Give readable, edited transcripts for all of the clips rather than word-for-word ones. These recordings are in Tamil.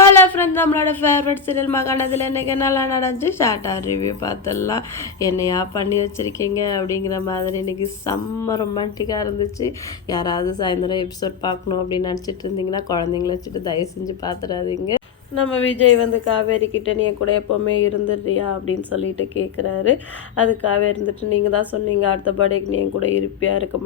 ஹலோ ஃப்ரெண்ட்ஸ், நம்மளோட ஃபேவரட் சீரியல் மகாநதியில் இன்றைக்கி நல்லா நடந்துச்சு. ஷார்ட்டாக ரிவ்யூ பார்த்துடலாம். என்னையா பண்ணி வச்சுருக்கீங்க அப்படிங்கிற மாதிரி இன்றைக்கி செம்ம ரொமான்டிக்காக இருந்துச்சு. யாராவது சாயந்தரம் எபிசோட் பார்க்கணும் அப்படின்னு நினச்சிட்டு இருந்தீங்கன்னா குழந்தைங்கள வச்சுட்டு தயவு செஞ்சு பார்த்துடாதீங்க. நம்ம விஜய் வந்து காவேரி கிட்ட நீ கூட எப்போவுமே இருந்துடுறியா அப்படின்னு சொல்லிட்டு கேட்குறாரு. அது காவேரி இருந்துட்டு நீங்கள் தான் சொன்னீங்க அடுத்த பர்த்டேக்கு நீ கூட இருப்பியா இருக்க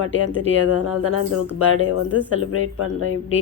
மாட்டியான்னு தெரியாது, அதனால தானே அந்த பர்த்டே வந்து செலிப்ரேட் பண்ணுறேன் இப்படி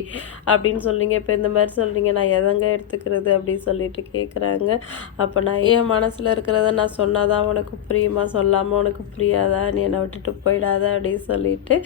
அப்படின்னு சொல்லிங்க. இப்போ இந்த மாதிரி சொல்கிறீங்க, நான் எதங்க எடுத்துக்கிறது அப்படின்னு சொல்லிட்டு கேட்குறாங்க. அப்போ நான் என் மனசில் இருக்கிறத நான் சொன்னாதான் உனக்கு புரியுமா, சொல்லாமல் உனக்கு புரியாதா, நீ என்னை விட்டுட்டு போயிடாத அப்படின்னு சொல்லிட்டு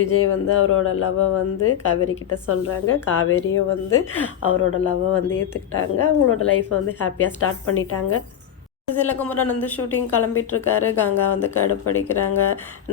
விஜய் வந்து அவரோட லவ்வை வந்து காவேரி கிட்ட சொல்கிறாங்க. காவேரியும் வந்து அவரோட லவ்வை வந்து ஏற்றுக்கிட்டாங்க. அவங்களோட லைஃப்பை வந்து ஹாப்பியாக ஸ்டார்ட் பண்ணிட்டாங்க. இதில் குமரன் வந்து ஷூட்டிங் கிளம்பிட்டுருக்காரு. கங்கா வந்து கடுப்படிக்கிறாங்க.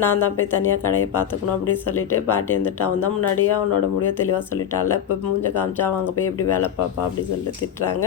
நான் தான் போய் தனியாக கடையை பார்த்துக்கணும் அப்படின்னு சொல்லிட்டு பாட்டி வந்துட்டு அவன் தான் முன்னாடியே அவனோட முடிவை தெளிவாக சொல்லிட்டால, இப்போ மூஞ்ச காமிச்சா அவங்க போய் எப்படி வேலை பார்ப்பா அப்படின்னு சொல்லிட்டு திட்டுறாங்க.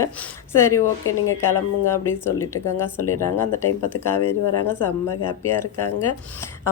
சரி ஓகே நீங்கள் கிளம்புங்க அப்படின்னு சொல்லிட்டு கங்கா சொல்லிடுறாங்க. அந்த டைம் பார்த்து காவேரி வராங்க. செம்ம ஹாப்பியாக இருக்காங்க.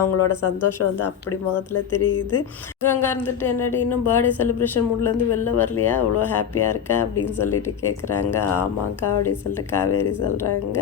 அவங்களோட சந்தோஷம் வந்து அப்படி முகத்தில் தெரியுது. கங்கா இருந்துட்டு என்னடி இன்னும் பர்த்டே செலிப்ரேஷன் மூட்லேருந்து வெளில வரலையா, அவ்வளோ ஹாப்பியாக இருக்க அப்படின்னு சொல்லிட்டு கேட்குறாங்க. ஆமாக்கா அப்படின்னு சொல்லிட்டு காவேரி சொல்கிறாங்க.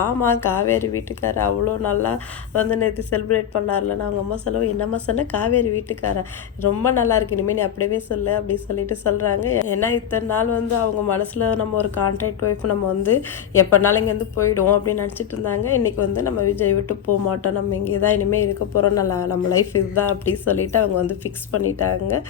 ஆமாம், காவேரி வீட்டுக்காரர் அவ்வளோ நல்லா வந்து நேற்று செலிப்ரேட் பண்ணார்லன்னு அவங்க அம்மா சொல்லுவோம். என்னம்மா சொன்னேன், காவேரி வீட்டுக்காரர் ரொம்ப நல்லா இருக்கு, இனிமேல் நீ அப்படியே சொல்லு அப்படின்னு சொல்லிட்டு சொல்கிறாங்க. ஏன்னா இத்தனை நாள் வந்து அவங்க மனசில் நம்ம ஒரு கான்ட்ராக்ட் ஒய்ஃப் நம்ம வந்து எப்போனாலும் இங்கேருந்து போயிடுவோம் அப்படின்னு நினச்சிட்டு இருந்தாங்க. இன்றைக்கி வந்து நம்ம விஜய் விட்டு போக மாட்டோம், நம்ம இங்கே தான் இனிமேல் இருக்க போகிறோம், நம்ம லைஃப் இதுதான் அப்படின்னு சொல்லிட்டு அவங்க வந்து ஃபிக்ஸ் பண்ணிட்டாங்க.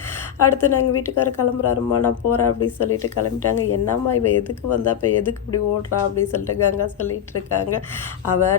அடுத்து நாங்கள் வீட்டுக்காரர் கிளம்புறாருமா நான் போகிறேன் அப்படின்னு சொல்லிட்டு கிளம்பிட்டாங்க. என்னம்மா இவ எதுக்கு வந்தா, இப்போ எதுக்கு இப்படி ஓடுறா அப்படின்னு சொல்லிட்டு கங்கா சொல்லிட்டு இருக்காங்க.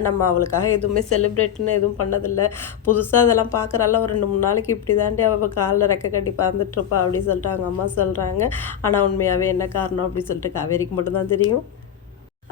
நம்ம அவளுக்காக எதுவுமே செலிப்ரேட்னு எதுவும் பண்ணதில்லை, புதுசாக அதெல்லாம் பார்க்குறால, ஒரு 2-3 நாளைக்கு இப்படி தாண்டி அவள் காலில் ரெக்க கட்டி பறந்துட்டுருப்பா அப்படின்னு சொல்லிட்டு அவங்க அம்மா சொல்கிறாங்க. ஆனால் உண்மையாகவே என்ன காரணம் அப்படின்னு சொல்லிட்டு காவேரிக்கு மட்டும்தான் தெரியும்.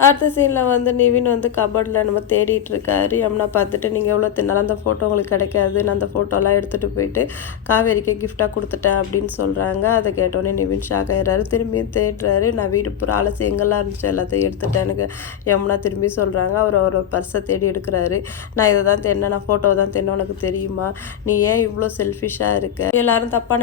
அடுத்த சீனில் வந்து நிவின் வந்து கபோர்டில் நம்ம தேடிட்டு இருக்காரு. யமுனா பார்த்துட்டு நீங்கள் எவ்வளோ தின்னாலும் அந்த ஃபோட்டோ உங்களுக்கு கிடைக்காது, நான் அந்த ஃபோட்டோலாம் எடுத்துகிட்டு போயிட்டு காவேரிக்கு கிஃப்டாக கொடுத்துட்டேன் அப்படின்னு சொல்கிறாங்க. அதை கேட்டோடனே நிவின் ஷாக் ஆகிடுறாரு. திரும்பியும் தேடுறாரு. நான் வீடு பூரா அலசி எங்கெல்லாம் இருந்துச்சு எல்லாத்தையும் எடுத்துட்டேன் எனக்கு யமுனா திரும்பி சொல்கிறாங்க. அவர் ஒரு பர்ஸை தேடி எடுக்கிறாரு. நான் இதை தான் தேடினேன், நான் ஃபோட்டோவை தான் தேடினேன், உனக்கு தெரியுமா, நீ ஏன் இவ்வளோ செல்ஃபிஷாக இருக்க, எல்லாரும் தப்பாக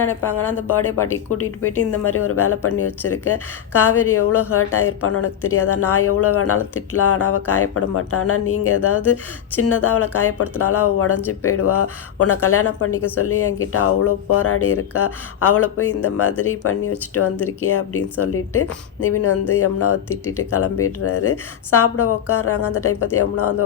நினைப்பாங்கன்னா அந்த பர்த்டே பார்ட்டிக்கு கூட்டிகிட்டு போயிட்டு இந்த மாதிரி ஒரு வேலை பண்ணி வச்சுருக்க, காவேரி எவ்வளோ ஹர்ட் ஆகிருப்பான்னு உனக்கு தெரியாதா, நான் எவ்வளோ வேணாலும் திட்டலாம் ஆனால் அவள் காயப்பட மாட்டாள், ஆனால் நீங்கள் ஏதாவது சின்னதாக அவளை காயப்படுத்தினாலும் அவள் உடஞ்சி போயிடுவா, உன்னை கல்யாணம் பண்ணிக்க சொல்லி என்கிட்ட அவ்வளோ போராடி இருக்கா, அவளை போய் இந்த மாதிரி பண்ணி வச்சுட்டு வந்திருக்கியே அப்படின்னு சொல்லிட்டு நிவின் வந்து யமுனாவை திட்டிட்டு கிளம்பிடுறாரு. சாப்பிட உட்காடுறாங்க. அந்த டைம் பார்த்து யமுனா வந்து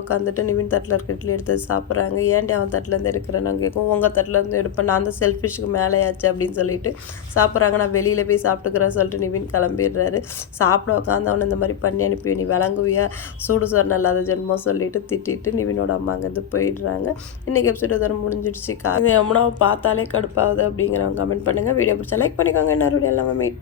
உட்காந்துட்டு நிவின் தட்டில் இருக்க இட்லி எடுத்து சாப்பிட்றாங்க. ஏன்டி அவன் தட்டிலேருந்து எடுக்கிறேன்னு கேட்கும். உங்கள் தட்டிலேருந்து எடுப்பேன், நான் தான் செல்ஃபிஷ்க்கு மேலேயாச்சு அப்படின்னு சொல்லிட்டு சாப்பிட்றாங்க. நான் வெளியில் போய் சாப்பிட்டுக்கிறேன்னு சொல்லிட்டு நிவின் கிளம்பிடுறாரு. சாப்பிட உட்காந்து அவனை இந்த மாதிரி பண்ணி அனுப்பி நீ விளங்குவியா, சூடு சொன்ன இல்லாத ஜென்மம் சொல்லிட்டு திட்டிட்டு நிவினோட அம்மா அங்கேருந்து போயிடுறாங்க. இன்றைக்கி எபிசோடு தரம் முடிஞ்சிடுச்சு. யமுனாவை பார்த்தாலே கடுப்பாகுது அப்படிங்கிறவங்க கமெண்ட் பண்ணுங்கள். வீடியோ பிடிச்சா லைக் பண்ணிக்கோங்க. இன்னொரு வீடியோ எல்லாமே மீட்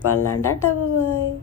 பண்ணலாம். டாட்டா பாய்.